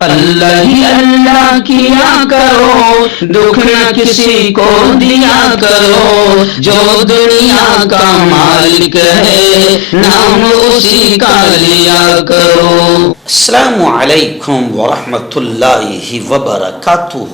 اللہ ہی اللہ کیا کرو، دکھ نہ کسی کو دیا کرو، جو دنیا کا مالک ہے نام اسی کا لیا کرو۔ السلام علیکم ورحمۃ اللہ وبرکاتہ۔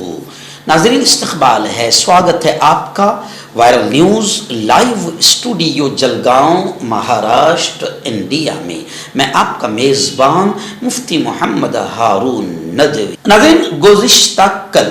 ناظرین، استقبال ہے، سواگت ہے آپ کا viral news live studio Jalgaon, Maharashtra, India میں۔ میں آپ کا میزبان مفتی محمد ہارون ندوی۔ ناظرین، گزشتہ کل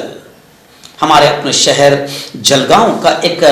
ہمارے اپنے شہر جلگاؤں کا ایک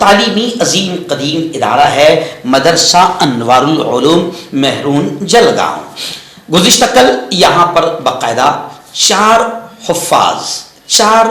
تعلیمی عظیم قدیم ادارہ ہے، مدرسہ انوار العلوم مہرون جلگاؤں۔ گزشتہ کل یہاں پر باقاعدہ 4 حفاظ، 4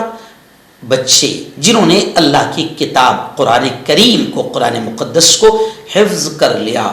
بچے جنہوں نے اللہ کی کتاب قرآن کریم کو، قرآن مقدس کو حفظ کر لیا،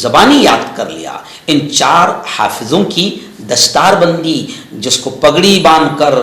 زبانی یاد کر لیا، ان 4 حافظوں کی دستار بندی، جس کو پگڑی باندھ کر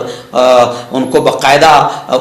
ان کو باقاعدہ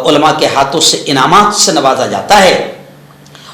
علماء کے ہاتھوں سے انعامات سے نوازا جاتا ہے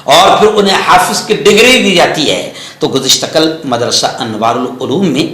اور پھر انہیں حافظ کی ڈگری دی جاتی ہے۔ تو گزشتہ کل مدرسہ انوار العلوم میں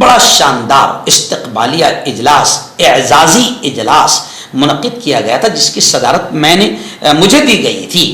بڑا شاندار استقبالیہ اجلاس، اعزازی اجلاس منعقد کیا گیا تھا، جس کی صدارت مجھے دی گئی تھی،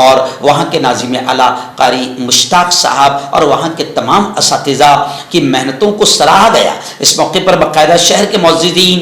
اور وہاں کے ناظم اعلیٰ قاری مشتاق صاحب اور وہاں کے تمام اساتذہ کی محنتوں کو سراہا گیا۔ اس موقع پر باقاعدہ شہر کے معززین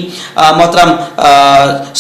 محترم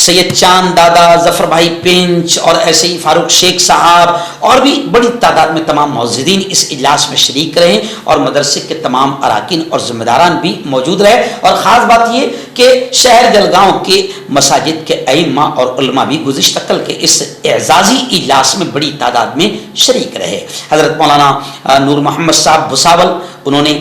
سید چاند دادا، ظفر بھائی پنچ اور ایسے ہی فاروق شیخ صاحب اور بھی بڑی تعداد میں تمام معززین اس اجلاس میں شریک رہے، اور مدرسے کے تمام اراکین اور ذمہ داران بھی موجود رہے۔ اور خاص بات یہ کہ شہر جلگاؤں کے مساجد کے ائمہ اور علماء بھی گزشتہ کل کے اس اعزازی اجلاس میں بڑی تعداد میں شریک رہے۔ حضرت مولانا نور محمد صاحب بھساول، انہوں نے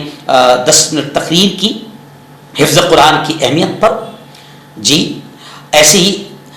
10 منٹ تقریر کی حفظ قرآن کی اہمیت پر۔ جی ایسے ہی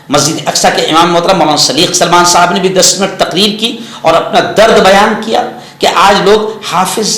مسجد اقصیٰ کے امام محترم مولانا صلیق سلمان صاحب نے بھی 10 منٹ تقریر کی اور اپنا درد بیان کیا کہ آج لوگ حافظ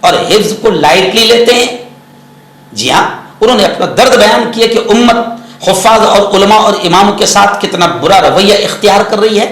اور حفظ کو لائٹلی لیتے ہیں۔ جی ہاں، انہوں نے اپنا درد بیان کیا کہ امت حفاظ اور علماء اور اماموں کے ساتھ کتنا برا رویہ اختیار کر رہی ہے۔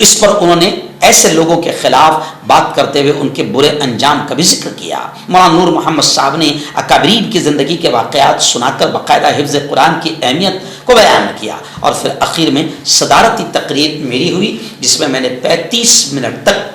اس پر انہوں نے ایسے لوگوں کے خلاف بات کرتے ہوئے ان کے برے انجام کا بھی ذکر کیا۔ مولانا نور محمد صاحب نے اکابرین کی زندگی کے واقعات سنا کر باقاعدہ حفظ قرآن کی اہمیت کو بیان کیا، اور پھر آخر میں صدارتی تقریر میری ہوئی، جس میں نے 35 منٹ تک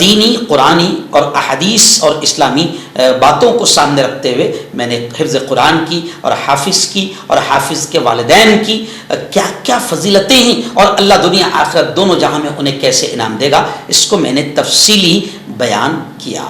دینی، قرآنی اور احادیث اور اسلامی باتوں کو سامنے رکھتے ہوئے میں نے حفظ قرآن کی اور حافظ کے والدین کی کیا کیا فضیلتیں ہیں اور اللہ دنیا آخرت دونوں جہاں میں انہیں کیسے انعام دے گا، اس کو میں نے تفصیلی بیان کیا۔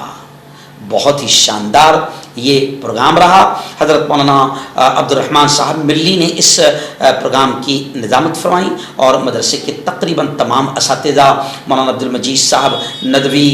بہت ہی شاندار یہ پروگرام رہا۔ حضرت مولانا عبد الرحمن صاحب ملی نے اس پروگرام کی نظامت فرمائی، اور مدرسے کے تقریباً تمام اساتذہ، مولانا عبد المجید صاحب ندوی،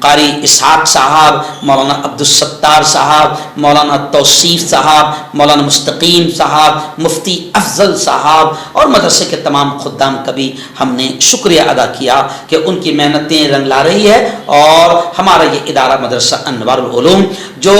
قاری اسحاق صاحب، مولانا عبد الستار صاحب، مولانا توصیف صاحب، مولانا مستقیم صاحب، مفتی افضل صاحب اور مدرسے کے تمام خدام کا بھی ہم نے شکریہ ادا کیا کہ ان کی محنتیں رنگ لا رہی ہے، اور ہمارا یہ ادارہ مدرسہ انوار العلوم، جو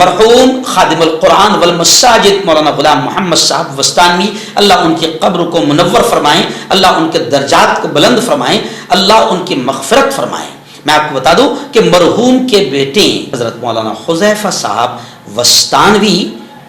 مرحوم خادم القرآن والمساجد مولانا غلام محمد صاحب وستانوی، اللہ ان کی قبر کو منور فرمائیں، اللہ ان کے درجات کو بلند فرمائیں، اللہ ان کی مغفرت فرمائیں۔ میں آپ کو بتا دوں کہ مرحوم کے بیٹے حضرت مولانا حذیفہ صاحب وستانوی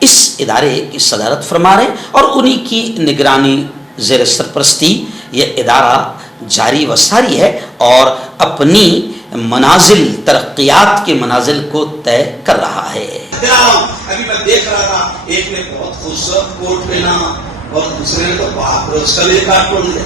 اس ادارے کی صدارت فرما رہے ہیں، اور انہی کی نگرانی زیر سرپرستی یہ ادارہ جاری و ساری ہے اور اپنی منازل، ترقیات کے منازل کو طے کر رہا ہے۔ ابھی میں دیکھ رہا تھا، ایک نے بہت خوبصورت کوٹ پہنا اور دوسرے نے تو باپ روز کا لے کر پڑ لیا،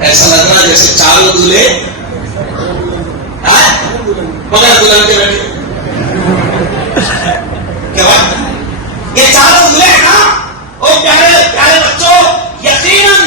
ایسا لگ رہا جیسے 4 دولے مگر دلہن کے بیٹھے۔ کیا بات؟ یہ 4 دولے ہیں نا، او پیارے پیارے بچوں، یقیناً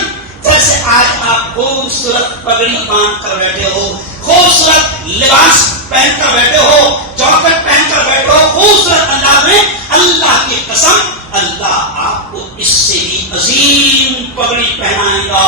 جیسے آج آپ خوبصورت پگڑی باندھ کر بیٹھے ہو، خوبصورت لباس پہن کر بیٹھے ہو، جاکٹ پہن کر بیٹھے ہو خوبصورت انداز میں، اللہ کی قسم اللہ آپ کو اس سے بھی عظیم پگڑی پہنائے گا،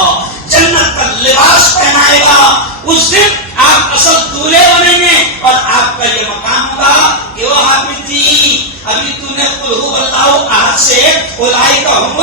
جنت کا لباس پہنائے گا۔ اس دن آپ اصل دولہے بنیں گے، اور آپ کا یہ مقام ہوگا کہ وہ حافظ جی ابھی تو نے قل هو اللہ احد سے اولئک هم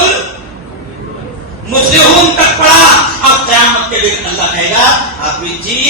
المفلحون تک پڑھا، اب قیامت کے دن اللہ کہے گا حافظ جی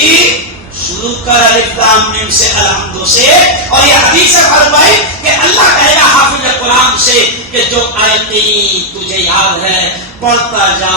شروع کر الف لام میم سے الحمد سے، اور یہ حدیث ہے بھائی کہ اللہ کہے کہ جو آیتیں تجھے یاد ہے پڑھتا جا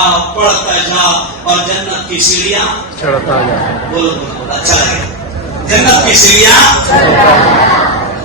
اور جنت کی سیڑھیاں چڑھتا جا. بولو بولو اچھا لگے جنت کی سیڑھیاں.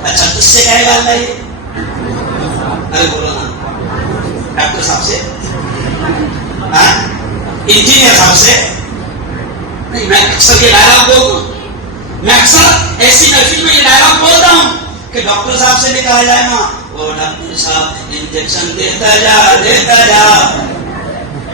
اچھا کس سے کہے گا اللہ یہ؟ ارے بولو نا ڈاکٹر صاحب سے, انجینئر صاحب سے نہیں. میں اکثر یہ ڈائلاگ بولتا ہوں, میں اکثر ایسی محفل میں یہ ڈائلاگ بولتا ہوں کہ ڈاکٹر صاحب سے بھی کہا جائے نا وہ ڈاکٹر صاحب انجیکشن دیتا جا.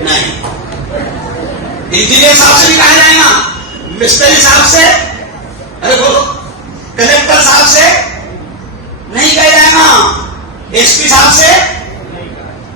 نہیں. انجینئر صاحب سے بھی کہا جائے نا, مستری صاحب سے, ارے بولو کلیکٹر صاحب سے نہیں کہا جائے گا, ایس پی صاحب سے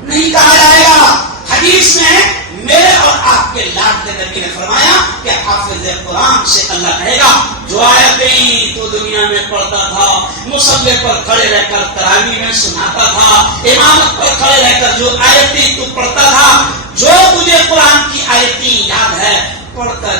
نہیں کہا جائے گا. حدیث میں میرے اور آپ کے لاڈلے نبی نے فرمایا کہ حافظ قرآن سے اللہ کہے گا جو آیتیں تو دنیا میں پڑھتا تھا, مصلی پر کھڑے رہ کر تراویح میں سناتا تھا, امامت پر کھڑے رہ کر جو آیتیں تو پڑھتا تھا, جو تجھے قرآن کی آیتیں یاد ہے پڑھتا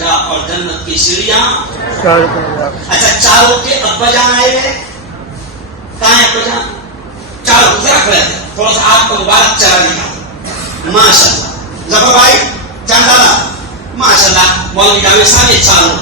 جا اور جنت کی سیڑھیاں. اچھا چاروں کے ابا جان آئے گئے, کہاں ہے ابا جان؟ چاروں ذرا کھڑے تھے, تھوڑا سا آپ کو مبارک چلا دکھا. ماشاء اللہ ظفر بھائی چاندالا ماشاء اللہ مولوی جاوید صاحب یہ چاروں.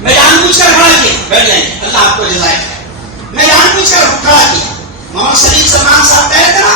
میں جان پوچھ کر کھڑا کیا, بیٹھ جائیں اللہ آپ کو جزائے خیر. میں جان پوچھ کر کھڑا کیا. محمد سلیم سلمان صاحب کہہ رہے تھے نا,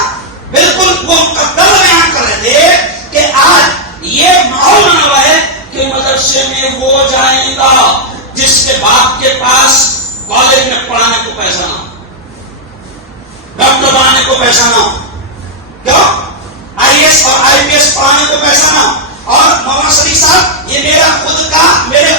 بالکل وہ مقدر بیان کر رہے تھے کہ آج یہ ماحول بنا ہوا ہے کہ مدرسے میں وہ جائے گا جس کے باپ کے پاس کالج میں پڑھانے کو پیسہ نہ ہو, ڈاکٹر بنانے کو پیسہ نہ ہو, کیوں آئی ایس اور آئی پی ایس پڑھانے کو پیسہ نہ ہو. اور مولانا شریف صاحب یہ میرے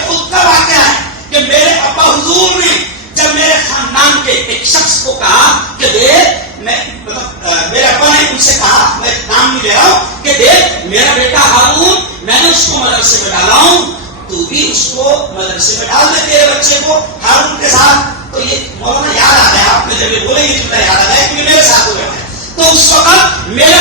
خود کا واقعہ ہے کہ میرے ابا حضور نے جب میرے خاندان کے ایک شخص کو کہا کہ دیکھ میرے ابا نے ان سے کہا, میں نام نہیں لے رہا ہوں, کہ دیکھ میرا بیٹا ہارون میں نے اس کو مدرسے میں ڈالا ہوں, تو بھی اس کو مدرسے میں ڈال دے تیرے بچے کو ہارون کے ساتھ. تو یہ مولانا یاد آ گیا, آپ نے جب یہ بولے گی جملہ یاد آ گیا کیونکہ میرے ساتھ ہو گیا. تو اس وقت میرے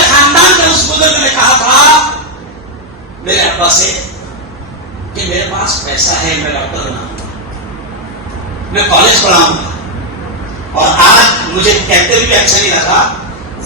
خاندان کے اس بزرگ نے کہا تھا میرے ابا سے کہ میرے پاس پیسہ ہے, میں ڈاکٹر بناؤں گا, میں کالج پڑھاؤں گا. اور آج مجھے کہتے بھی اچھا نہیں لگا,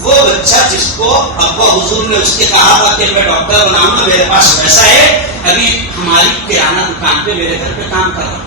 وہ بچہ جس کو ابا حضور نے اس کے کہا تھا کہ میں ڈاکٹر بناؤں گا, میرے پاس پیسہ ہے, ابھی ہماری کرانہ دکان پہ میرے گھر پہ کام کر رہا ہوں.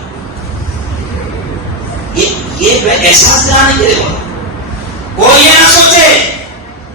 یہ میں احساس دلانے کے لیے بولا. کوئی یہ نہ سوچے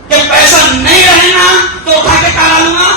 کہ پیسہ نہیں رہنا تو اٹھا کے ٹالا لوں گا,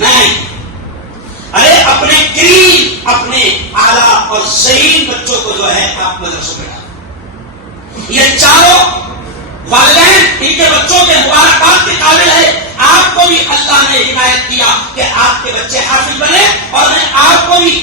نہیں. ارے اپنے کریم اپنے اعلیٰ اور ذہین بچوں کو جو ہے آپ مدرسوں میں ڈالیں. یہ چاروں والدین ان کے بچوں کے مبارکباد کے قابل ہے. آپ کو بھی اللہ نے ہدایت کیا کہ آپ کے بچے حافظ بنے, اور میں آپ کو بھی